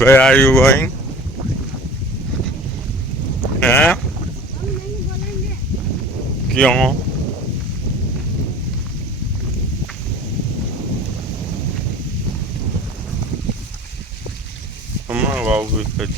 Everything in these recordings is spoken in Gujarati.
Where are you going? Huh? क्यों? हमारा वाव भी कर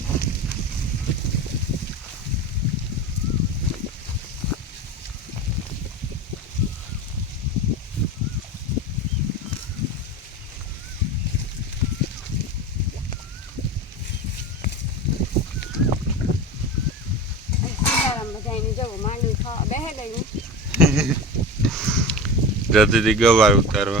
जल्दी दी गवार उतारवा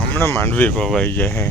हमने मांडवी पवाई जाए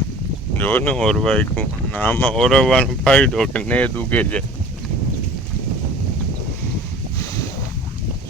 जो ने ओरवाई को नाम ओरवान फायदो के ने दुगे जे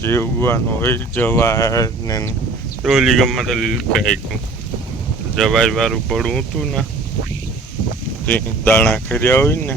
जीवવાનો હોય જવાર ને ટોલી ગમત લીધે જવાર વાળું પડું હતું ને તે દાણા કર્યા હોય ને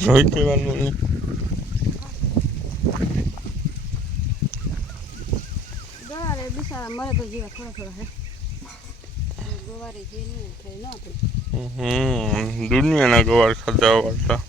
ધ્રોઈ કહેવાનું ને ગવારે બિસારા મળે તો જેવા થોડા થોડા હે ગવારે જે નહીં થાય ન આપણે દુનિયાના ગવાર ખાધા વાળતા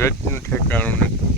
રચનું ઠેકાણું નથી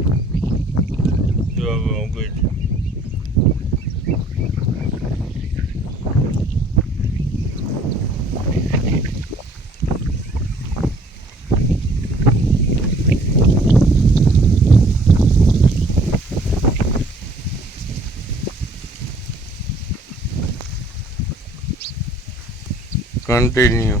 કન્ટિન્યુ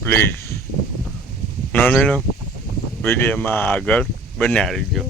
પ્લીઝ નાનો વિડીયોમાં આગળ બન્યા રહીજો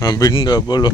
હા ભીંડા બોલો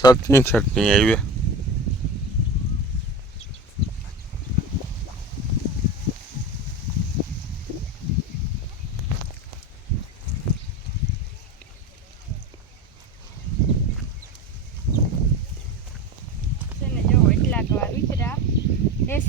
સાતમી છઠની આવી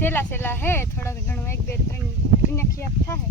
સેલા સેલા હે થોડાક ઘણું એક બે ત્રણ ખિયાપ થાય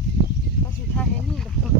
પછી થાય નહીં લગભગ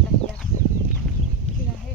ખિયાપ હે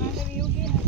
માંડવી ઉગી ને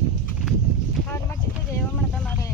ખાર મચી થઈ જાય હમણાં તમારે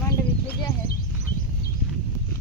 માંડવી થઈ ગયા હે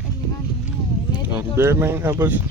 એટલે વાંધો નહીં આવે 2 મહિના પછી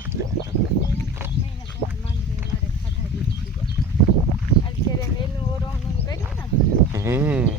માંડવી મારે ખાધા દીધી આજ છેલ્લે વેલું ઓરવાનું કર્યું ને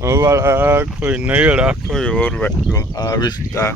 વાળા કોઈ નયળ આખો ઓરવાયો આ વિસ્તાર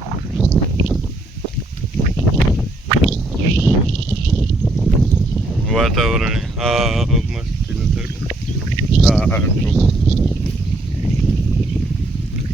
વાતાવરણ હા મસ્તી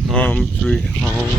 હમ સ્વીટ હમ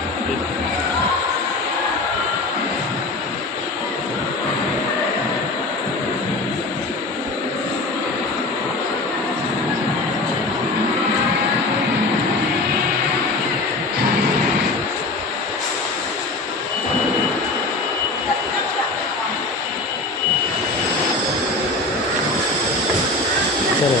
કરે.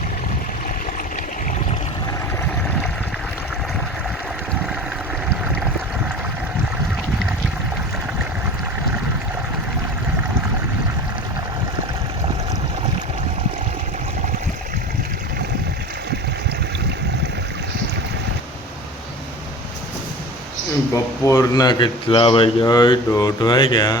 બપોરના કેટલા વાગ્યા? 1:30 વાગ્યા.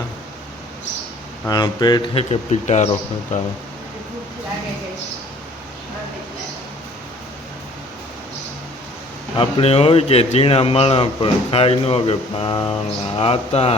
આનો પેટ હે કે પિટારો તારો? આપણે હોય કે ઝીણા માણા પણ ખાઈ ન કે પણ આતા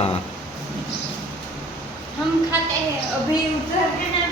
हम खाते हैं अभी उधर है ना,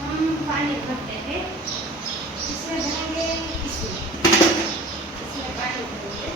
हम पानी भरते हैं, इसमें भरेंगे, इसमें पानी भरेंगे,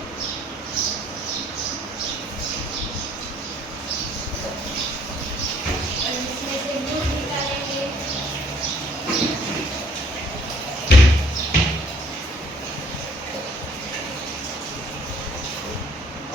और इसमें से दूध निकालेंगे,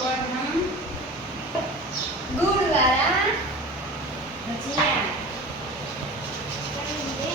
और हम गुड़ वाला भजिया करेंगे।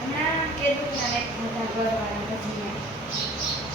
हमारा के दूध वाले मोटा गुड़ वाला भजिया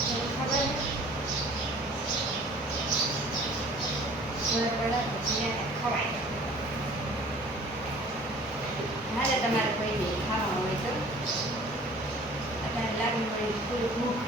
तो खबर है, गुड़ वाला भजिया खवाय हाले તમારે કોઈ નહીં ખાવા હોય તો અત્યારે લાગી પડી પૂરી ભૂખ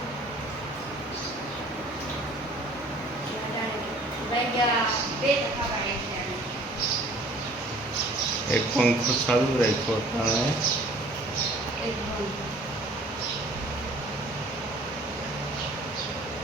એક પંખો ચાલુ રાખ્યો તાણે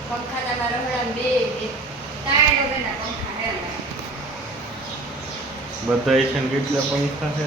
પંખા તમારા રહોડા બે ત્રણ વગરના પંખા હે બધા છે ને કેટલા પંખા છે?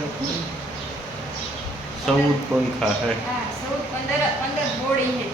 14 પંખા છે. હા 15 બોડી હે.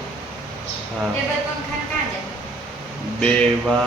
હા, ટેબલ પંખા કાં જાય? 2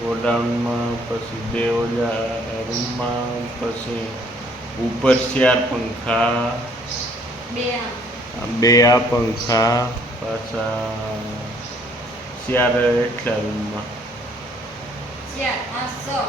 ગોડાઉનમાં, પછી 2 ઓલા રૂમમાં, પછી ઉપર 4 પંખા, 2 આ પંખા, પાછા 4 એટલા રૂમમાં. 4 5 6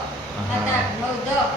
7 8 9 10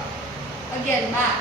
11 12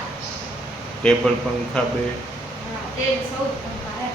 ટેબલ પંખા 2. હા 13 14 પંખા હે.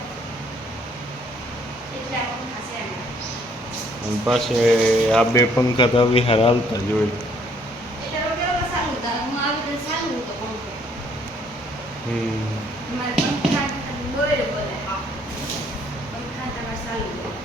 એટલા પંખા છે એમાં. અને પાછી આ 2 પંખા તો વિહાર હાલતા જ હોય. એટલે રોકેલો સારું હતા, હું આવી રીતે સારું હતો પંખો. અમારે પંખા દોરે બોલે હા પંખા તમારે સારું બોલે.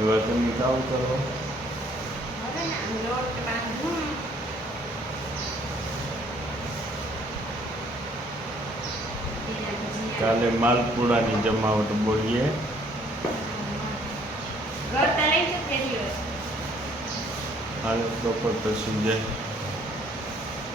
એવા તમે કામ કરો. હવે ને આમ લોટ બાંધું એના ભજીયા કાલે માલપુડાની જમાવટ બોલીએ. ગળતા લઈ જો ફેરી હોય હાલ બપોર પછી જાય.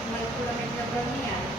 અમારે પૂરા એટલા ઘર નહીં આવે.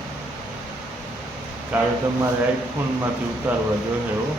કાલે તમારે આઈફોનમાંથી ઉતારવા જોઈએ હો.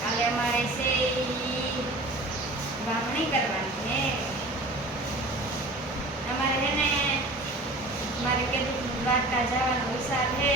કાલે અમારે છે ઈ વાવણી કરવાની છે. અમારે છે ને મારે કીધું દ્વારકા જવાનો વિચાર છે.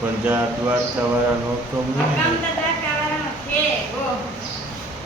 પણ જ્યાં દ્વારકા વાળા નહોતો હકમ તો દ્વારકા વાળાનો છે ઓ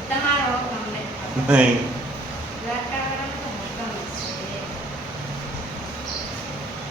તમારો હકમ નથી. નહીં. દ્વારકા વાળાનો તો હકમ જ છે.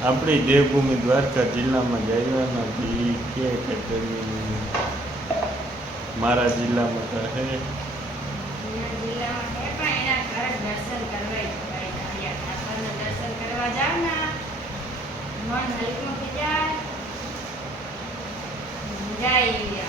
આપણી દેવભૂમિ દ્વારકા જિલ્લામાં જ આવ્યા નથી કે તેની મારા જિલ્લામાં તો હે. એના જિલ્લામાં છે પણ એના ઘર દર્શન કરવા જવાય. ધારિયા ઠાકરના દર્શન કરવા જાવ ને મન હલકું થઈ જાય. જાય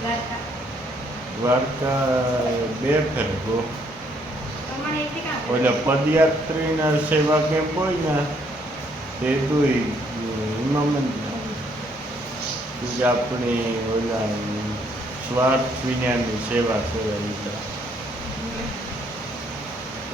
દ્વારકા દ્વારકા 2 ફેર ગો. તમને એથી કાં ઓલા પદયાત્રીના સેવા કેમ્પ હોય ને તે તો એમાં મને કે આપણે ઓલા સ્વાર્થ વિજ્ઞાનની સેવા સેવા લીધા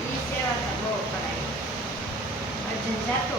ઈ સેવા તો બહુ કરાય. અર્જુન જાતો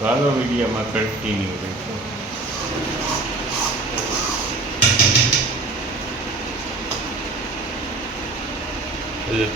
ભાલો વિડીયોમાં કન્ટિન્યુ રહીશું.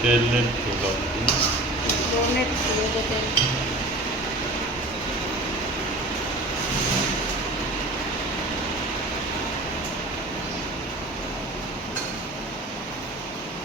તેલ નથી લાવતું. ગમે તે બધે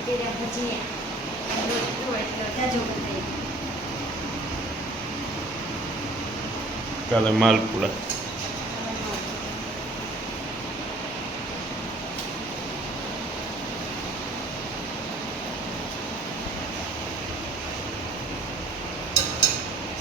તેરા ભજીયા રોટલું હોય એટલે જાજુ બનાવી. કાલે માલપુડા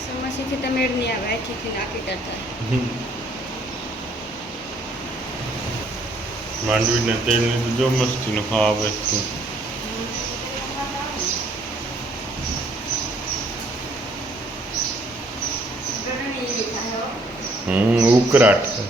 સમસ્યાથી તમે એડ નહીં આવે આખીથી નાખી કરતા. માંડવીના તેલની તો જો મસ્તીનો હા આવે છે. ગરમી એવી થાય હો. ઉકળાટ છે.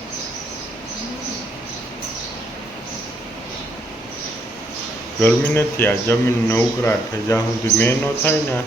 ગરમી નથી આ જમીનનો ઉકળાટ છે. જ્યાં સુધી મેં ન થાય ને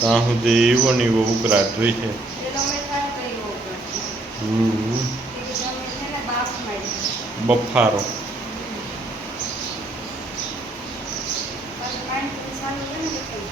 ત્યાં સુધી એવો ને એવો ઉકળાટ રહી છે. એ તમે થાય કઈ બહુ કરતી. એ કે તમે છે ને બાફ મારી. બફારો પાછું પાણી ચાલુ છે ને એટલે.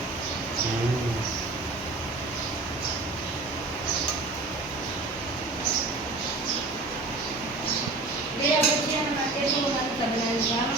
બે ભજીયામાં કેટલું મસ્ત બનાવી જામ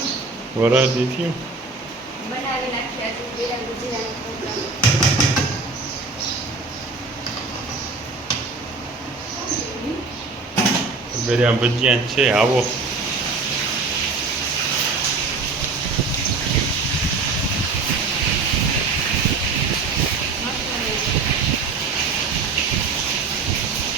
વરદી થયું. બનાવી નાખ્યા છે બે ભજીયાના પ્રોગ્રામ. બધા ભજીયા છે આવો.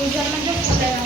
પૂજામાં જો ફોટા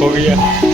હો ગયા